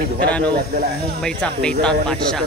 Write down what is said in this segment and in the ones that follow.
मित्रांनो, मुंबईचा बेताज बादशाह,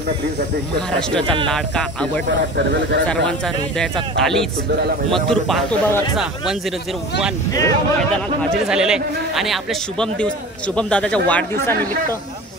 महाराष्ट्राचा लाडका आवडता, सर्वांचा हृदयाचा तालीच मथुर पातोबाचा 1001 मैदानात हजेरी झालेले आहे आणि आपल्या शुभम दादाच्या वाढदिवसानिमित्त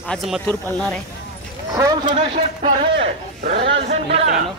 आज मथुर पळणार आहे। मित्रांनो,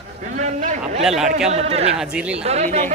आपल्या लाडक्या मथुरने हजेरी लावलेली आहे।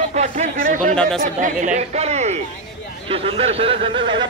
शुभम दादा सुद्धा आलेला आहे। सुंदर शर्यत जनरल दादा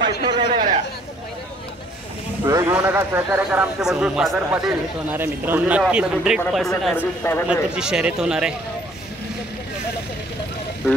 घेऊ नका, सहकार्य करा आमचे बंधू सागर पाटील होणार आहे। मित्रांनो, नक्की 100% आज मथुरची शर्यत होणार आहे।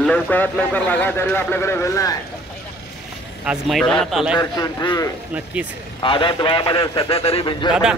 लवकरात लवकर लागा, तरी आपल्याकडे वेळ नाही। आज मैदानात आलाय, नक्कीच आदत वयामध्ये सध्या तरी दादा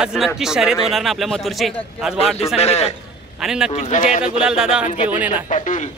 आज नक्कीच शर्यत होणार ना आपल्या मथुरची, आज वाढदिवसानिमित्त आणि नक्कीच विजयाचा गुलाल दादा घेऊन येणार। पाटील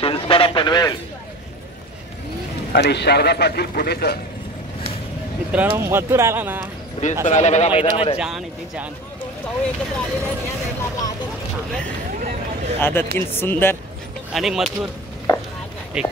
चिंचपाडा पनवेल आणि शारदा पाटील पुणेकर। मित्रांनो, मथुर आला ना मैदानात जान येते, जान। आदतकीन सुंदर आणि मथुर एक।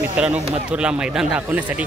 मित्रांनो, मथुरला मैदान दाखवण्यासाठी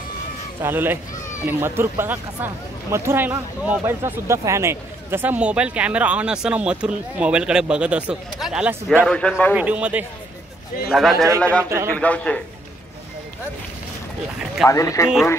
चालवलं आहे आणि मथुर बघा कसा, मथुर आहे ना मोबाईलचा सुद्धा फॅन आहे। जसा मोबाईल कॅमेरा ऑन असतो ना, मथुर मोबाईलकडे बघत असतो, त्याला सुद्धा व्हिडिओ मध्ये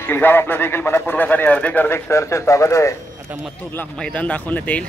शिलगाव आपलं देखील मनपूर्वक आणि हार्दिक सरचे स्वागत आहे। आता मथुरला मैदान दाखवण्यात येईल।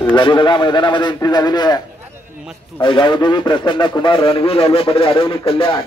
बघा मैदानामध्ये एंट्री झालेली आहे। गावदेवी प्रसन्न कुमार रणवीर रेल्वे पडे अडवली कल्याण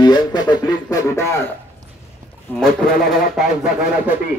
यांचा पब्लिकचा भिटाण मथुराला बघा तास दाखवण्यासाठी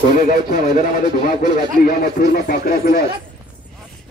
कोलेगावच्या मैदानामध्ये धुमाकूळ घातली। या मथुरला पाकड्या केल्यात,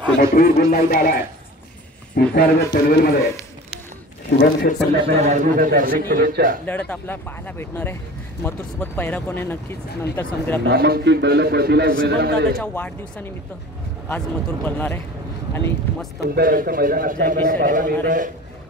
मथुर गुन्हा आलाय पनवेल मध्ये। शुभम लढत आपल्याला पाहायला भेटणार आहे। मथुर सोबत पहिरा कोण आहे नक्कीच नंतर समजेल आपल्याला। शुभम दादाच्या वाढदिवसानिमित्त आज मथुर पळणार आहे आणि मस्त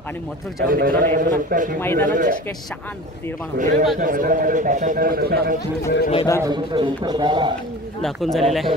आणि मथुरच्या मित्रांनो मैदानात जशी काही शांत निर्माण होते, मैदान दाखवून झालेलं आहे।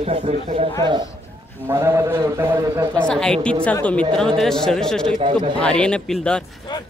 असं आयटीत चालतो मित्रांनो, त्याच्या शरीरसृष्ट इतकं भारी आहे ना, पिलदार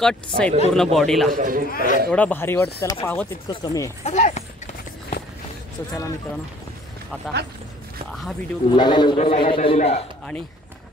कट्स आहेत पूर्ण बॉडीला, एवढा भारी वाटतं, त्याला पावत इतकं कमी आहे। सो चला मित्रांनो, आता हा व्हिडिओ आणि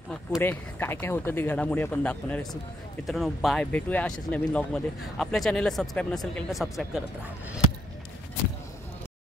मग पुढे काय काय होतं ते घडामोडी आपण दाखवणार आहे। मित्रांनो बाय, भेटूया अशाच नवीन ब्लॉगमध्ये। आपल्या चॅनलला सबस्क्राईब नसेल केलं तर सबस्क्राईब करत राहा।